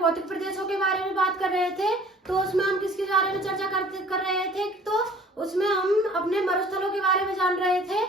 भौतिक प्रदेशों के बारे में बात कर रहे थे, तो उसमें हम किसके बारे में चर्चा कर रहे थे, तो उसमें हम अपने मरुस्थलों के बारे में जान रहे थे।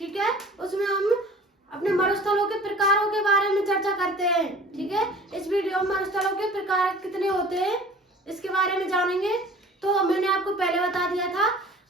ठीक है, उसमें हम अपने मरुस्थलों के प्रकारों के बारे में चर्चा करते हैं। ठीक है, इस वीडियो में मरुस्थलों के प्रकार कितने होते हैं इसके बारे में जानेंगे। तो मैंने आपको पहले बता दिया था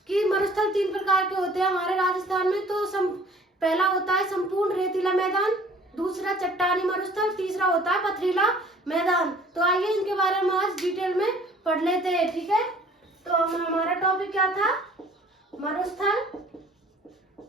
कि मरुस्थल 3 प्रकार के होते हैं हमारे राजस्थान में। तो पहला होता है संपूर्ण रेतीला मैदान, दूसरा चट्टानी मरुस्थल, तीसरा होता है पथरीला मैदान। तो आइए इनके बारे में आज डिटेल में पढ़ लेते हैं। ठीक है, तो हमारा टॉपिक क्या था, मरुस्थल।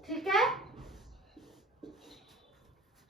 ठीक है,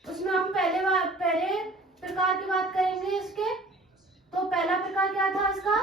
उसमें हम पहले प्रकार की बात करेंगे इसके। तो पहला प्रकार क्या था इसका,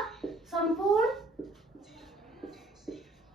संपूर्ण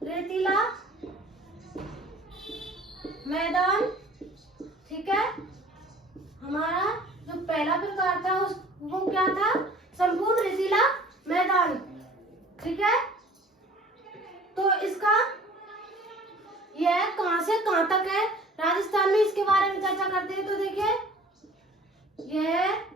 रेतीला मैदान। ठीक है, हमारा जो पहला प्रकार था वो क्या था, संपूर्ण रेतीला मैदान। ठीक है, तो इसका यह कहां से कहां तक है राजस्थान में, इसके बारे में चर्चा करते हैं। तो देखिए, यह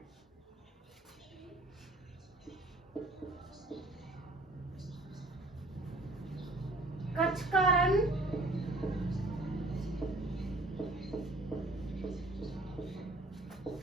कच्छ का रण,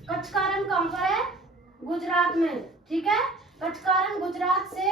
कच्छ का रण कहां पर है, गुजरात में। ठीक है, कच्छ का रण गुजरात से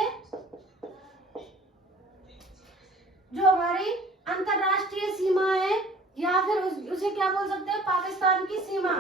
जो हमारी अंतरराष्ट्रीय सीमा है, या फिर उसे क्या बोल सकते हैं, पाकिस्तान की सीमा।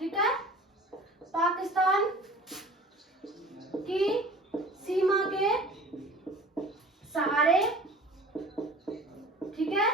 ठीक है, पाकिस्तान की सीमा के सहारे, ठीक है,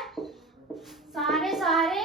सहारे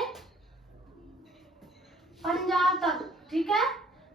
पंजाब तक। ठीक है,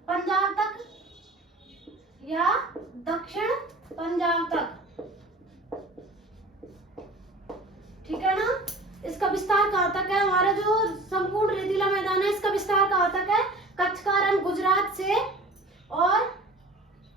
पंजाब तक या दक्षिण पंजाब तक। ठीक है ना, इसका विस्तार कहां तक है, हमारा जो संपूर्ण रेतीला मैदान है इसका विस्तार कहां तक है, कच्छ का रण गुजरात से, और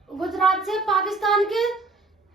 गुजरात से पाकिस्तान के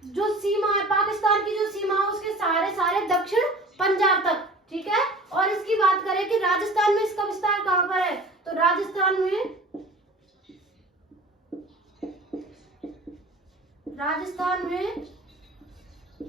जो सीमा है, पाकिस्तान की जो सीमा है उसके सारे दक्षिण पंजाब तक। ठीक है, और इसकी बात करें कि राजस्थान में इसका विस्तार कहां पर है, तो राजस्थान में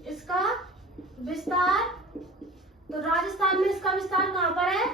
इसका विस्तार, तो राजस्थान में इसका विस्तार कहां पर है,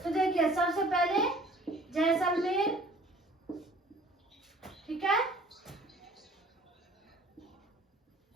तो देखिए सबसे पहले जैसलमेर, ठीक है,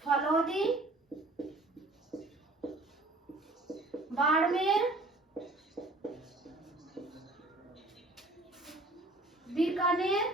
फलौदी, बाड़मेर, बीकानेर,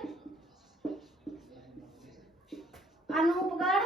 अनूपगढ़,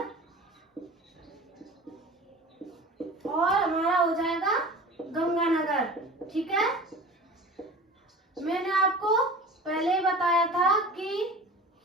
और हमारा हो जाएगा गंगानगर। ठीक है, मैंने आपको पहले ही बताया था कि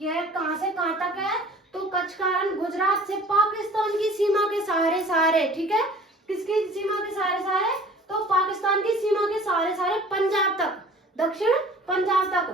यह कहां से कहां तक है, तो कच्छ का रण गुजरात से पाकिस्तान की सीमा के सहारे। ठीक है, किसकी सीमा के सहारे, तो पाकिस्तान की सीमा के सहारे पंजाब तक, दक्षिण पंजाब तक।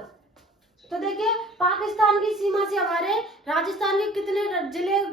तो देखिए, पाकिस्तान की सीमा से हमारे राजस्थान के कितने जिले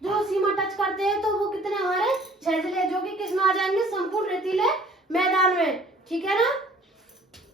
जो सीमा टच करते हैं, तो वो कितने, हमारे 6 जिले, जो कि किस में आ जाएंगे, संपूर्ण रेतीले मैदान में। ठीक है ना,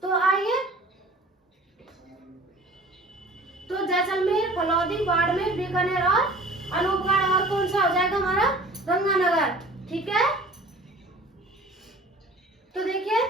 तो आइए, तो जैसलमेर, फलौदी, बाड़मेर, बीकानेर और अनूपगढ़, और कौन सा हो जाएगा हमारा, गंगानगर। ठीक है, तो देखिए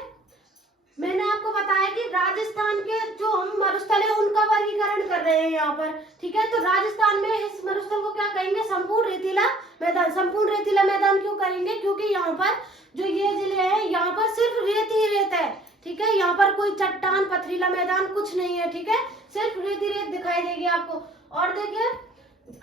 मैंने आपको बताया कि राजस्थान के जो हम मरुस्थल है उनका वर्गीकरण कर रहे हैं यहाँ पर। ठीक है, तो राजस्थान में इस मरुस्थल को क्या कहेंगे, संपूर्ण रेतीला मैदान। संपूर्ण रेतीला मैदान क्यों करेंगे, क्योंकि यहाँ पर जो ये जिले हैं यहाँ पर सिर्फ रेत ही रेत है। ठीक है, यहाँ पर कोई चट्टान पथरीला मैदान कुछ नहीं है। ठीक है, सिर्फ रेत ही रेत दिखाई देगी आपको। और देखिए,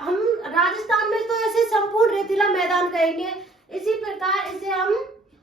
हम राजस्थान में तो ऐसे संपूर्ण रेतीला मैदान कहेंगे, इसी प्रकार इसे हम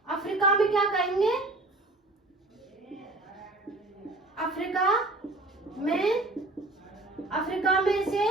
अफ्रीका में क्या कहेंगे, अफ्रीका में इसे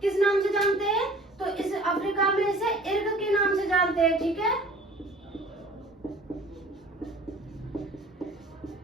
किस नाम से जानते हैं, तो इस अफ्रीका में इसे इर्ग के नाम से जानते हैं। ठीक है,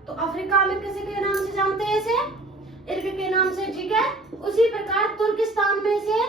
तो अफ्रीका में किसी के नाम से जानते हैं इसे, इर्ग के नाम से। ठीक है, उसी प्रकार तुर्किस्तान में इसे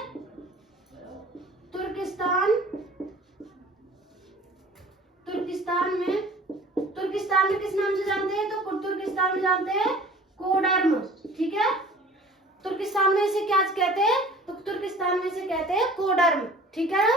तुर्किस्तान में किस नाम से जानते हैं, तो तुर्किस्तान में जानते हैं कोडर्म। ठीक है, तुर्किस्तान में इसे क्या कहते हैं, तो तुर्किस्तान तुर्किस्तान में इसे कहते हैं कोडर्म, ठीक है ना।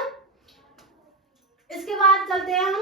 इसके बाद चलते हैं हम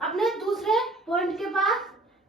अपने दूसरे पॉइंट के पास।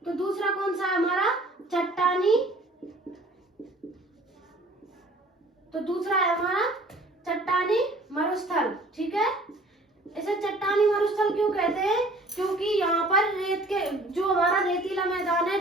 तो दूसरा कौन सा है हमारा, चट्टानी। तो दूसरा है हमारा चट्टानी मरुस्थल, ठीक है। इसे चट्टानी मरुस्थल क्यों कहते हैं, क्योंकि यहाँ पर रेत के, जो हमारा रेतीला मैदान है,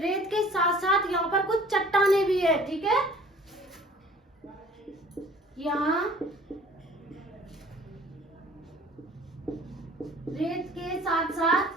रेत के साथ साथ यहाँ पर कुछ चट्टाने भी है, ठीक है। यहाँ रेत के साथ साथ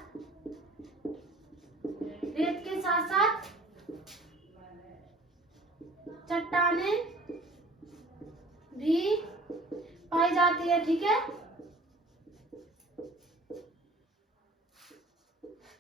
चट्टाने भी पाई जाती है, ठीक है।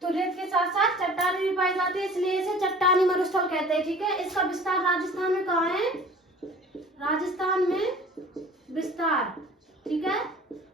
तो रेत के साथ साथ चट्टाने भी पाई जाती है, इसलिए इसे चट्टानी मरुस्थल कहते हैं, ठीक है। इसका विस्तार राजस्थान में कहाँ है, राजस्थान में विस्तार, ठीक है।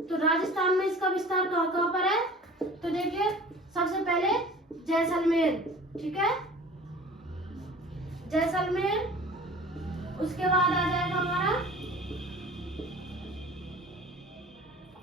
तो राजस्थान में इसका विस्तार कहाँ कहाँ पर है, तो देखिए सबसे पहले जैसलमेर, ठीक है, जैसलमेर। उसके बाद आ जाएगा हमारा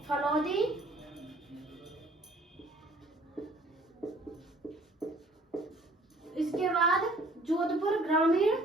फलौदी, इसके बाद जोधपुर ग्रामीण,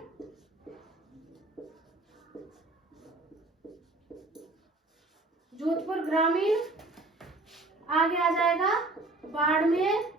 जोधपुर ग्रामीण। आगे आ जाएगा बाड़मेर,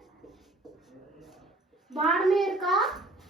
बाड़मेर का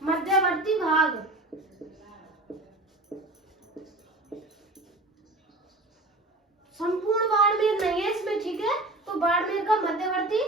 मध्यवर्ती भाग, संपूर्ण बाड़मेर नहीं है इसमें, ठीक है। तो बाड़मेर का मध्यवर्ती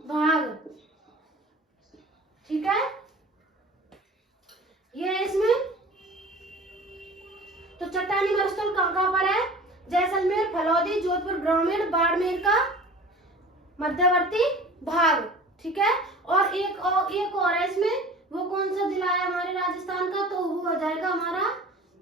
भाग, ठीक है, ये है इसमें। तो चट्टानी मरुस्थल कहाँ कहाँ पर है, जैसलमेर, फलौदी, जोधपुर ग्रामीण, बाड़मेर का मध्यवर्ती भाग, ठीक है। और एक और है इसमें, वो कौन सा जिला है हमारे राजस्थान का, तो वो हो जाएगा हमारा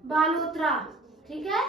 बालोतरा, ठीक है।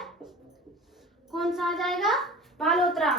कौन सा आ जाएगा, बालोतरा।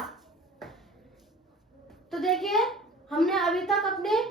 तो देखिए हमने अभी तक अपने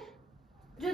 जो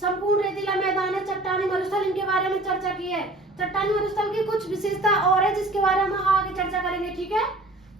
संपूर्ण रेतीला मैदान है, चट्टानी मरुस्थल, इनके बारे में चर्चा की है। चट्टानी मरुस्थल की कुछ विशेषता और है जिसके बारे में हम आगे चर्चा करेंगे, ठीक है।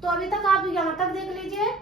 तो अभी तक आप यहाँ तक देख लीजिए,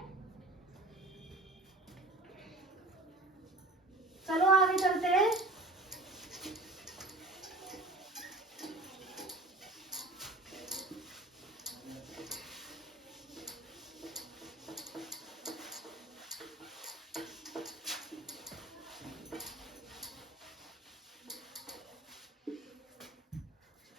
चलो आगे चलते हैं।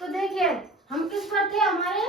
तो देखिए हम किस पर थे, हमारे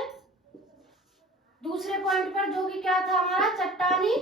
दूसरे पॉइंट पर, जो कि क्या था हमारा, चट्टानी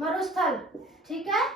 मरुस्थल, ठीक है।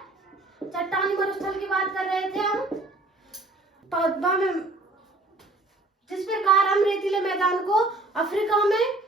चट्टानी मरुस्थल की बात कर रहे थे हम। पद्मा में जिस प्रकार हम रेतीले मैदान को अफ्रीका में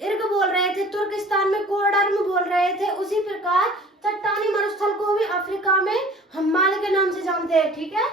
इर्ग बोल रहे थे, तुर्किस्तान में कोडर्म बोल रहे थे, उसी प्रकार चट्टानी मरुस्थल को भी अफ्रीका में हम्माद के नाम से जानते हैं, ठीक है।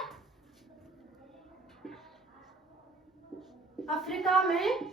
अफ्रीका में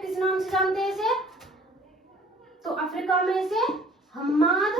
किस नाम से जानते हैं इसे, तो अफ्रीका में इसे हम्माद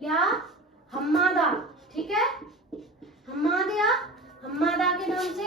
या हम्मादा, ठीक है, हम्माद या हम्मादा के नाम से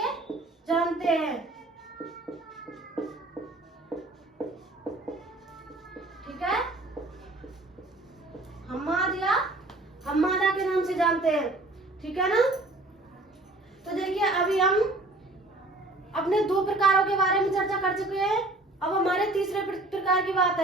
जानते हैं, ठीक है। हम्माद या हम्मादा के नाम से जानते हैं, ठीक है ना। तो देखिए अभी हम अपने दो प्रकारों के बारे में चर्चा कर चुके हैं। अब हमारे तीसरे प्रकार की बात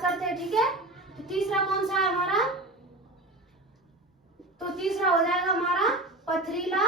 करते हैं, ठीक है। तो तीसरा कौन सा है हमारा, तो तीसरा हो जाएगा हमारा पथरीला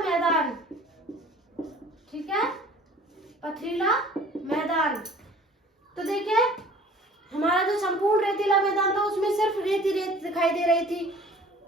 मैदान, ठीक है, पथरीला मैदान। तो देखिए हमारा जो संपूर्ण रेतीला मैदान था उसमें सिर्फ रेत ही रेत दिखाई दे रही थी।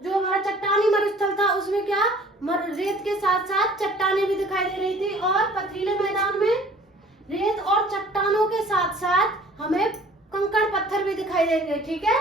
जो हमारा चट्टानी मरुस्थल था उसमें क्या, रेत के साथ साथ चट्टानें भी दिखाई दे रही थी, और पथरीले मैदान में रेत और चट्टानों के साथ साथ हमें कंकड़ पत्थर भी दिखाई देंगे, ठीक है।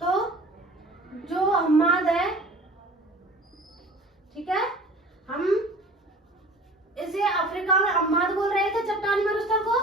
तो जो हम्माद है, ठीक है, हम इसे अफ्रीका में हम्माद बोल रहे थे चट्टानी मरुस्थल को।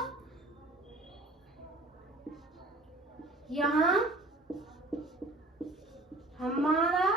यहाँ हम्मादा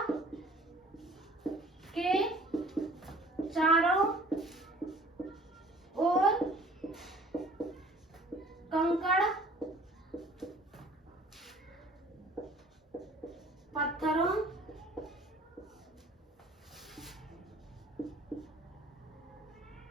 चारों ओर कंकड़ पत्थरों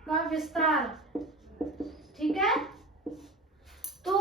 का विस्तार। ठीक है, तो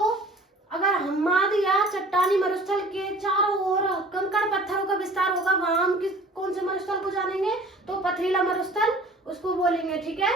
अगर हम्माद या चट्टानी मरुस्थल के चारों ओर कंकड़ पत्थरों का विस्तार होगा, वहां हम कौन से मरुस्थल को जानेंगे? तो पथरीला मरुस्थल उसको बोलेंगे। ठीक है,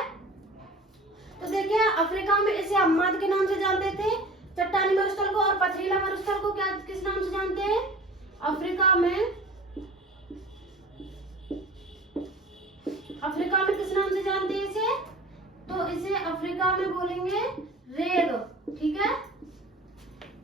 तो देखिए अफ्रीका में इसे हम्माद के नाम से जानते थे, चट्टानी मरुस्थल को, और पथरीला मरुस्थल को क्या किस नाम से जानते हैं? अफ्रीका में किस नाम से जानते हैं इसे? तो इसे अफ्रीका में बोलेंगे रेग। ठीक है,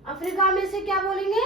अफ्रीका में इसे क्या बोलेंगे?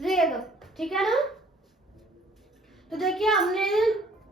रेग। ठीक है ना। तो देखिए हमने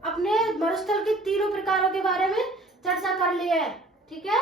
अपने मरुस्थल के तीनों प्रकारों के बारे में चर्चा कर ली है। ठीक है,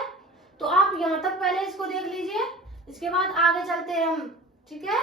तो आप यहाँ तक पहले इसको देख लीजिए, इसके बाद आगे चलते हैं हम। ठीक है,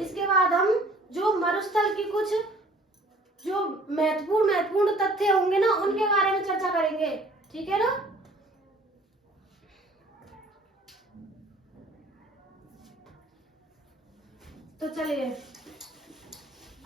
इसके बाद हम जो मरुस्थल की कुछ जो महत्वपूर्ण तथ्य होंगे ना, उनके बारे में चर्चा करेंगे। ठीक है ना। तो चलिए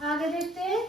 आगे देखते हैं।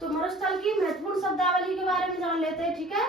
तो मरुस्थल की महत्वपूर्ण शब्दावली के बारे में जान लेते हैं। ठीक है,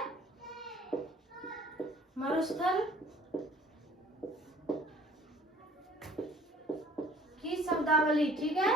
मरुस्थल की शब्दावली। ठीक है,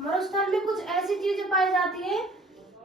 मरुस्थल में कुछ ऐसी चीजें पाई जाती है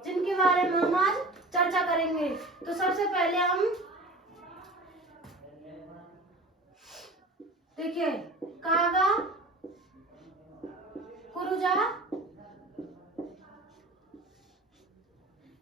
जिनके बारे में हम आज चर्चा करेंगे। तो सबसे पहले हम देखिए कागा, कुरुजा,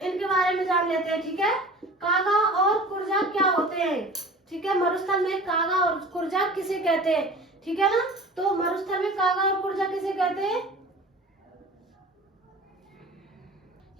इनके बारे में जान लेते हैं। ठीक है, कागा और कुर्जा क्या होते हैं? ठीक है, मरुस्थल में कागा और कुर्जा किसे कहते हैं? ठीक है ना। तो मरुस्थल में कागा और कुर्जा किसे कहते हैं?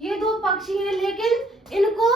ये दो पक्षी हैं, लेकिन इनको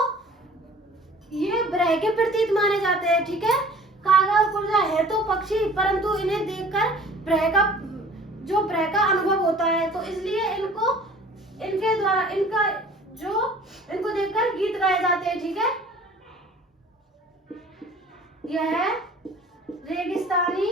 ये ग्रह के प्रतीक माने जाते हैं। ठीक है, कागा और कुर्जा है तो पक्षी, परंतु इन्हें देखकर ग्रह का अनुभव होता है, तो इसलिए इनके द्वारा इनको देखकर गीत गाए जाते हैं। ठीक है, यह रेगिस्तानी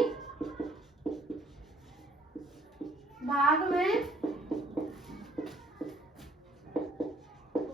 भाग में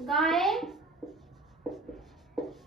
गाए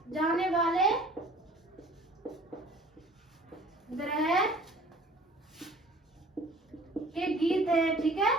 जाने वाले ग्रह के गीत है। ठीक है,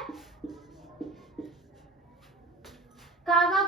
कागा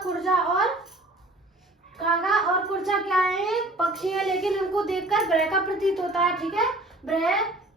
और कुर्जा क्या है? पक्षी है, लेकिन उनको देखकर ग्रह का प्रतीत होता है। ठीक है,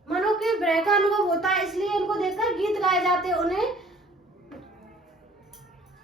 मनो के ग्रह का अनुभव होता है, इसलिए इनको देखकर गीत गाए जाते हैं उन्हें।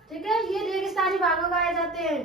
ठीक है, ये रेगिस्तानी भाग में गाए जाते हैं।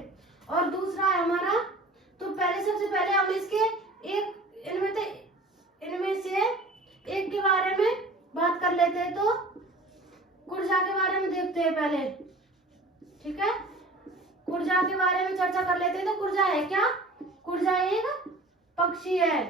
और दूसरा है हमारा, तो सबसे पहले हम इनमें से एक के बारे में बात कर लेते हैं। तो कुर्जा के बारे में देखते हैं पहले। ठीक है, कुर्जा के बारे में चर्चा कर लेते हैं। तो कुर्जा है क्या? कुर्जा एक पक्षी है।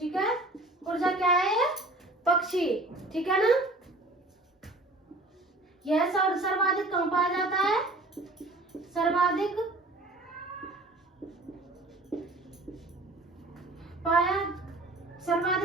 ठीक है, कुर्जा क्या है? पक्षी। ठीक है ना। यह सर्वाधिक कहाँ पाया जाता है? सर्वाधिक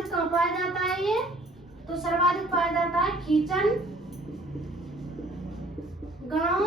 कहाँ पाया जाता है ये? तो सर्वाधिक पाया जाता है खींचन गांव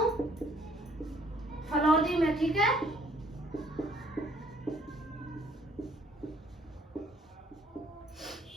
फलौदी में। ठीक है,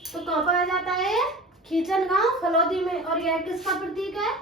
तो कहाँ पाया जाता है? खींचन गांव फलौदी में। और यह किसका प्रतीक है?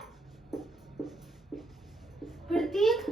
प्रतीक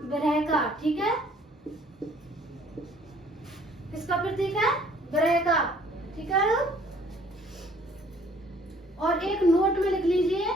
ग्रह का। ठीक है, किसका प्रतीक है? ग्रह का। ठीक है ना। और एक नोट में लिख लीजिए,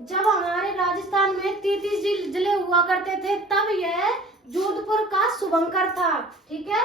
जब हमारे राजस्थान में 33 जिले हुआ करते थे, तब यह जोधपुर का शुभंकर था। ठीक है,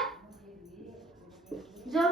जब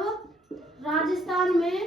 राजस्थान में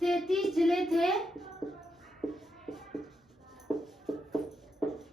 33 जिले थे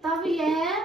तब यह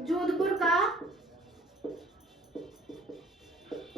जोधपुर का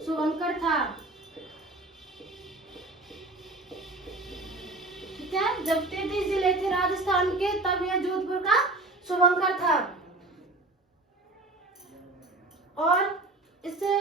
शुभंकर था। ठीक है, जब 33 जिले थे राजस्थान के तब यह जोधपुर का शुभंकर था। और इससे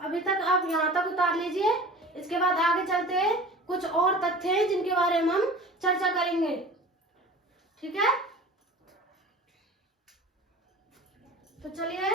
अभी तक आप यहाँ तक उतार लीजिए। इसके बाद आगे चलते हैं, कुछ और तथ्य हैं जिनके बारे में हम चर्चा करेंगे। ठीक है, तो चलिए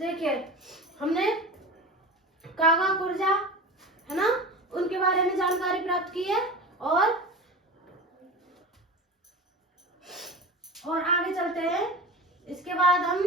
देखिए, हमने कागा कुर्जा है ना, उनके बारे में जानकारी प्राप्त की है। और आगे चलते हैं। इसके बाद हम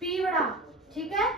पीवड़ा, ठीक है,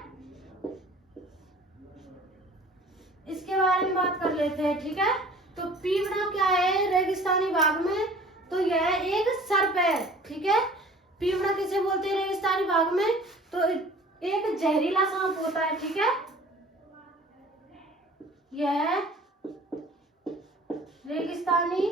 इसके बारे में बात कर लेते हैं। ठीक है, तो पीवड़ा क्या है रेगिस्तानी भाग में? तो यह एक सर्प है। ठीक है, पीवड़ा किसे बोलते हैं रेगिस्तानी भाग में? तो एक जहरीला सांप होता है। ठीक है, यह रेगिस्तानी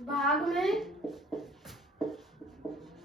भाग में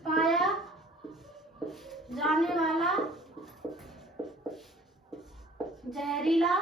पाया जाने वाला जहरीला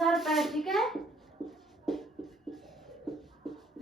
सर्प है। ठीक है,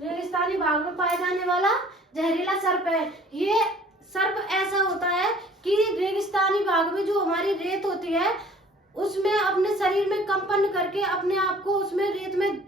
रेगिस्तानी भाग में पाया जाने वाला जहरीला सर्प है। ये सर्प ऐसा होता है कि रेगिस्तानी भाग में जो हमारी रेत होती है उसमें अपने शरीर में कंपन करके अपने आप को उसमें रेत में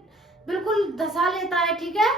बिल्कुल धसा लेता है। ठीक है,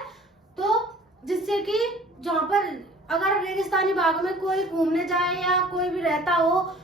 तो जिससे कि जहाँ पर अगर रेगिस्तानी भाग में कोई घूमने जाए या कोई भी रहता हो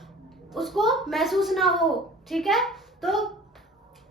उसको महसूस ना हो। ठीक है, तो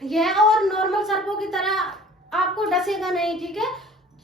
यह और नॉर्मल सर्पों की तरह आपको डसेगा नहीं। ठीक है,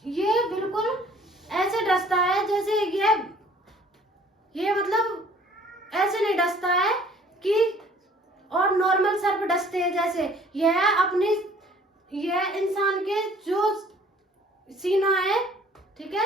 ये बिल्कुल ऐसे डसता है जैसे ये मतलब ऐसे नहीं डसता है कि और नॉर्मल सर्प डसते हैं जैसे। यह इंसान के जो सीना है, ठीक है,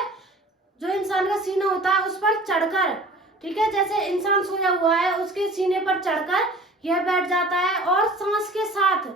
जो इंसान का सीना होता है उस पर चढ़कर, ठीक है, जैसे इंसान सोया हुआ है उसके सीने पर चढ़कर यह बैठ जाता है और सांस के साथ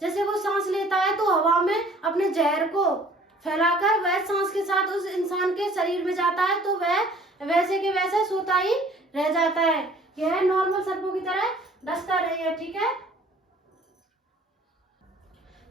जैसे वो सांस लेता है तो हवा में अपने जहर को फैलाकर वह सांस के साथ उस इंसान के शरीर में जाता है, तो वह वैसे के वैसे सोता ही रह जाता है। यह नॉर्मल सर्पों की तरह डसता नहीं है। ठीक है,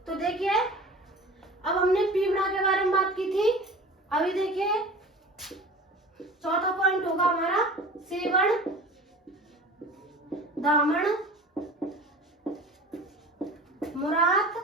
तो देखिए अब हमने पीवड़ा के बारे में बात की थी। अभी देखिए चौथा पॉइंट होगा हमारा सेवण, दामन, मुरात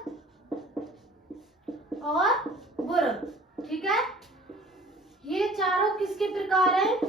और बुर। ठीक है, ये चारों किसके प्रकार हैं?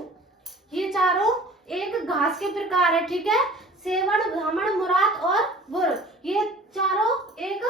ये चारों एक घास के प्रकार है। ठीक है, सेवण, दामन, मुरात और बुर, ये चारों एक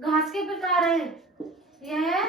घास के प्रकार हैं। यह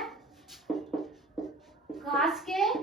घास के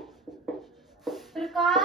प्रकार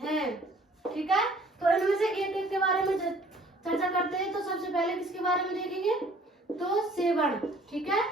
हैं। ठीक है, तो इनमें से एक एक के बारे में चर्चा करते हैं। तो सबसे पहले किसके बारे में देखेंगे? तो सेवण। ठीक है,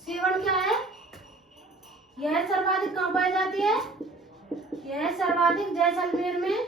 सेवण क्या है? यह सर्वाधिक कहाँ पाई जाती है? यह सर्वाधिक जैसलमेर में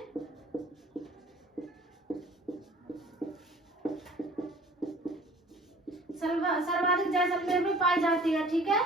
सर्वाधिक जैसलमेर में पाई जाती है। ठीक है,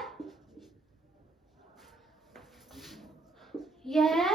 यह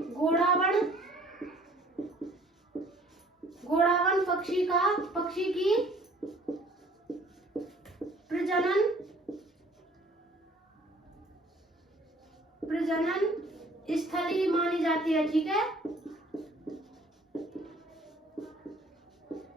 घोड़ावन पक्षी की प्रजनन स्थली मानी जाती है। ठीक है,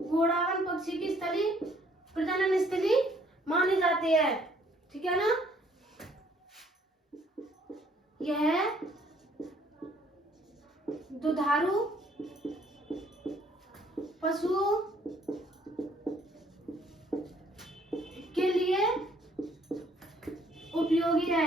घोड़ावन पक्षी की प्रजनन स्थली मानी जाती है। ठीक है ना, यह दुधारू पशुओं के उपयोगी है।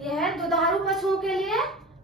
यह दुधारू पशुओं के लिए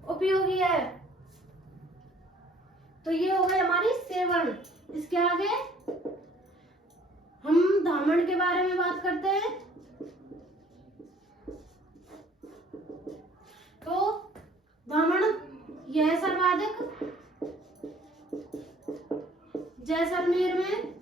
उपयोगी है। तो ये हो गई हमारी सेवण। इसके आगे हम धामण के बारे में बात करते हैं। तो धामण यह सर्वाधिक जैसलमेर में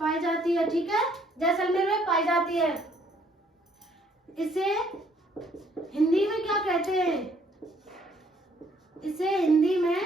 पाई जाती है। ठीक है, जैसलमेर में पाई जाती है। इसे हिंदी में क्या कहते हैं? इसे हिंदी में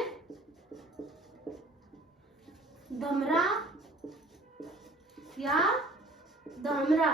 धमरा या धामरा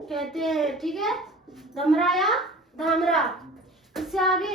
कहते हैं। ठीक है, धमरा या धामरा। इससे आगे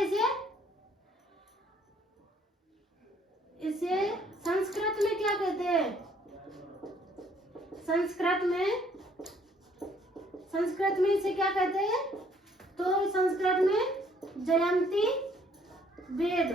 इसे संस्कृत में क्या कहते हैं? संस्कृत में इसे क्या कहते हैं? तो संस्कृत में जयंती वेद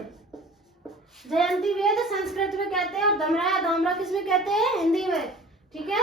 संस्कृत में कहते हैं, और धमरा या धामरा किस में कहते हैं? हिंदी में। ठीक है,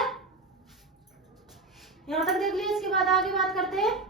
यहां तक देख लीजिए। इसके बाद आगे बात करते हैं।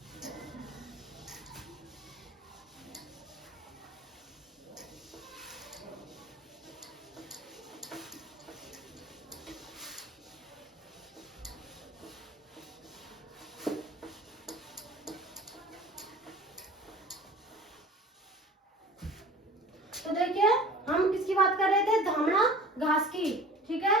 तो देखिए, हम किसकी बात कर रहे थे? धामणा घास की। ठीक है,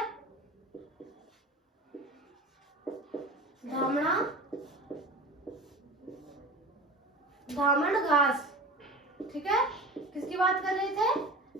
धामण घास। ठीक है, किसकी बात कर रहे थे?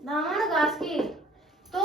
धामण घास की। तो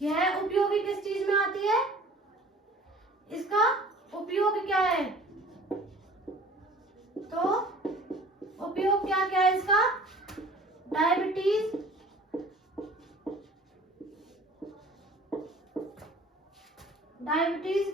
यह उपयोगी किस चीज में आती है? इसका उपयोग क्या है? तो उपयोग क्या क्या है इसका? डायबिटीज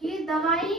की दवाई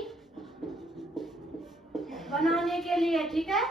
बनाने के लिए। ठीक है,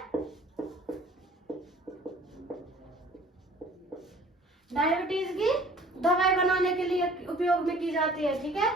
डायबिटीज की दवाई बनाने के लिए उपयोग में की जाती है। ठीक है,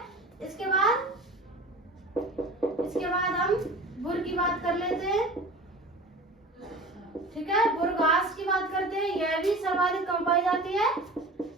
इसके बाद हम गुड़ की बात कर लेते हैं। ठीक है, गुड़ घास की बात करते हैं। यह भी सर्वाधिक कम पाई जाती है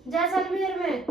जैसलमेर में।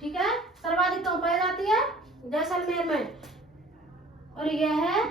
ठीक है, सर्वाधिक कम पाई जाती है जैसलमेर में, और यह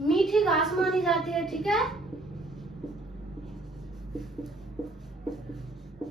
मीठी घास मानी जाती है। ठीक है,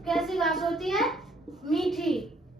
कैसी घास होती है? मीठी।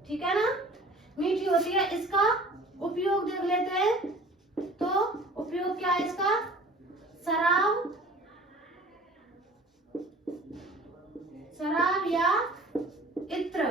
ठीक है ना, मीठी होती है। इसका उपयोग देख लेते हैं। तो उपयोग क्या है इसका? शराब या इत्र,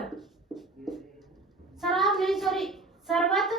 शराब नहीं सॉरी शरबत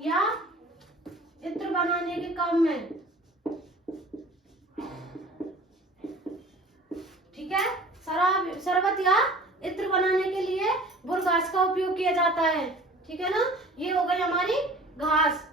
या इत्र बनाने के काम में। ठीक है, शरबत या इत्र बनाने के लिए गुड़ घास का उपयोग किया जाता है। ठीक है ना, ये हो गई हमारी घास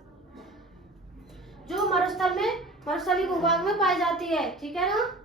जो मरुस्थलीय भूभाग में पाई जाती है। ठीक है ना,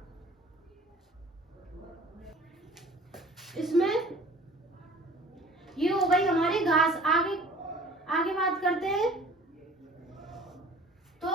इसमें ये हो गई हमारी घास। आगे बात करते हैं। तो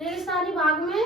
रेगिस्तानी भाग में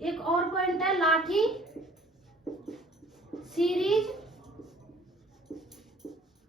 एक और पॉइंट है, लाठी सीरीज।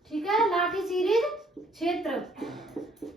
ठीक है, लाठी सीरीज क्षेत्र।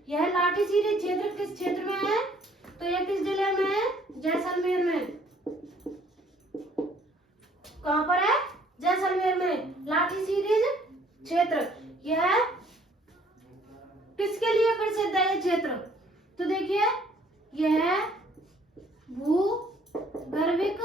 यह लाठी सीरीज क्षेत्र किस क्षेत्र में है? तो यह किस जिले में है? जैसलमेर में। कहां पर है? जैसलमेर में लाठी सीरीज क्षेत्र। यह किसके लिए प्रसिद्ध है ये क्षेत्र? तो देखिए, यह भूगर्भिक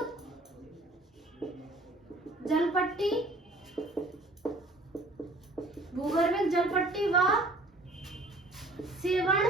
जलपट्टी व सेवण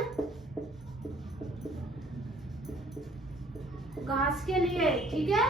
घास के लिए, ठीक है,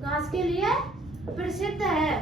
घास के लिए प्रसिद्ध है।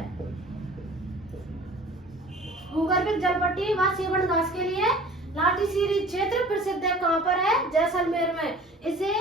भूगर्भिक जलपट्टी व सीवण घास के लिए लाटीसीरी क्षेत्र प्रसिद्ध है। कहाँ पर है? जैसलमेर में। इसे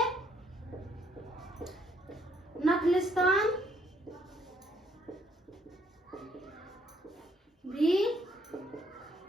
नखलिस्तान भी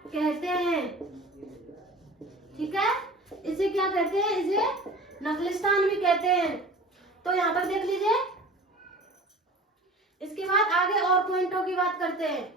कहते हैं, ठीक है। इसे क्या कहते हैं? इसे नखलिस्तान भी कहते हैं। तो यहाँ तक देख लीजिए। इसके बाद आगे और पॉइंटों की बात करते हैं।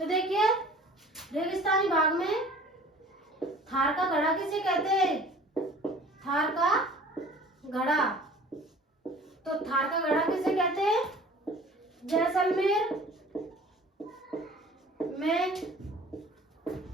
तो देखिए, रेगिस्तानी भाग में थार का घड़ा किसे कहते हैं? थार का घड़ा। तो थार का घड़ा किसे कहते हैं? जैसलमेर में,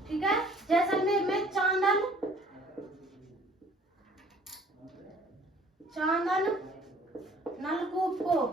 ठीक है, जैसलमेर में चांदन नलकूप को,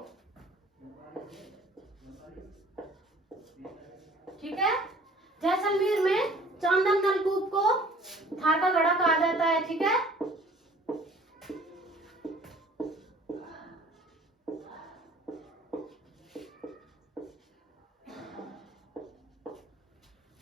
ठीक है, जैसलमेर में चांदन नलकूप को थार का घड़ा कहा जाता है, ठीक है।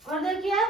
और देखिए,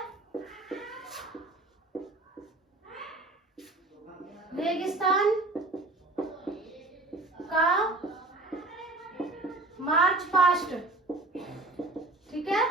रेगिस्तान का मार्च पास्ट, ठीक है,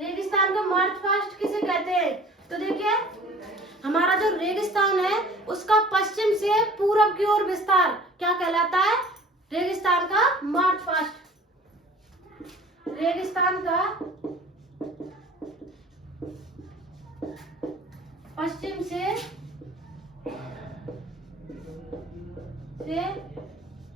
रेगिस्तान का मार्च पास्ट किसे कहते हैं? तो देखिए, हमारा जो रेगिस्तान है उसका पश्चिम से पूरब की ओर विस्तार क्या कहलाता है? रेगिस्तान का मार्च पास्ट। रेगिस्तान का पश्चिम से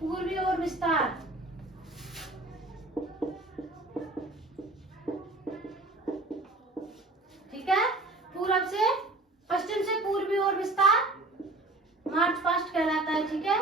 पूर्वी ओर विस्तार, ठीक है, पूरब से पश्चिम से पूर्वी ओर विस्तार मार्च पास्ट कहलाता है, ठीक है।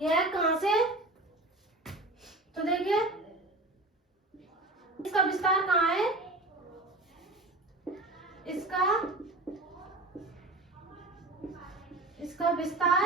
यह कहां से? तो देखिए, इसका विस्तार कहाँ है? इसका विस्तार,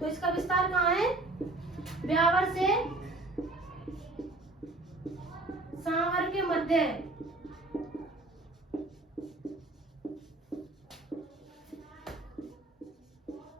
तो इसका विस्तार कहाँ है? ब्यावर से सांवर के मध्य,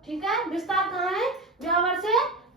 ठीक है, विस्तार कहाँ है? ब्यावर से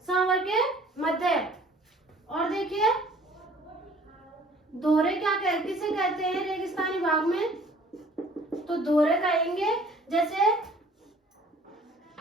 सांवर के मध्य। और देखिए, दोहरे किसे कहते हैं रेगिस्तानी भाग में? तो दोहरे कहेंगे, जैसे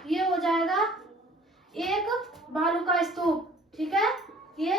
ये हो जाएगा एक बालू का स्तूप, ठीक है, ये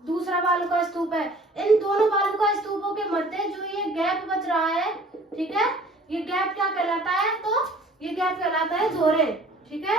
दूसरा बालू का स्तूप है। इन दोनों बालू का स्तूपों के मध्य जो ये गैप बच रहा है, ठीक है, ये गैप क्या कहलाता है? तो ये गैप कहलाता है दोहरे, ठीक है।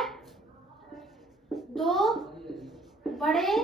दो बड़े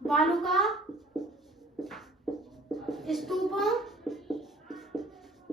बालू का स्तूपों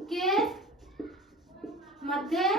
के मध्य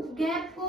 गैप को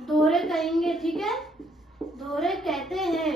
दोहरे कहेंगे, ठीक है, दोहरे कहते हैं,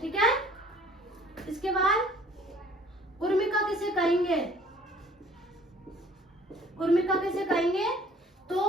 ठीक है। इसके बाद उर्मिका किसे कहेंगे? उर्मिका किसे कहेंगे? तो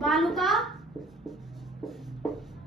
बालू का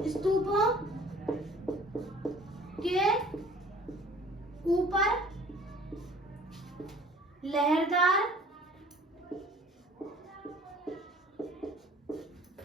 स्तूपों के ऊपर लहरदार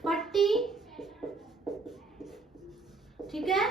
पट्टी, ठीक है।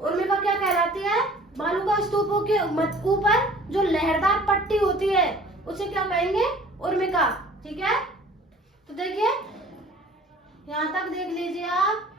उर्मिका क्या कहलाती है? बालू का स्तूपों के ऊपर जो लहरदार पट्टी होती है उसे क्या कहेंगे? उर्मिका, ठीक है। तो देखिए, यहां तक देख लीजिए आप।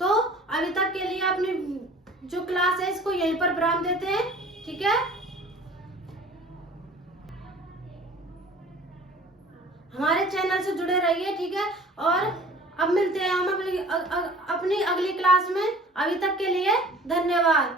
तो अभी तक के लिए आपने अपनी जो क्लास है इसको यहीं पर विराम देते हैं। ठीक है, हमारे चैनल से जुड़े रहिए। ठीक है, और अब मिलते हैं हम अपनी अगली क्लास में। अभी तक के लिए धन्यवाद।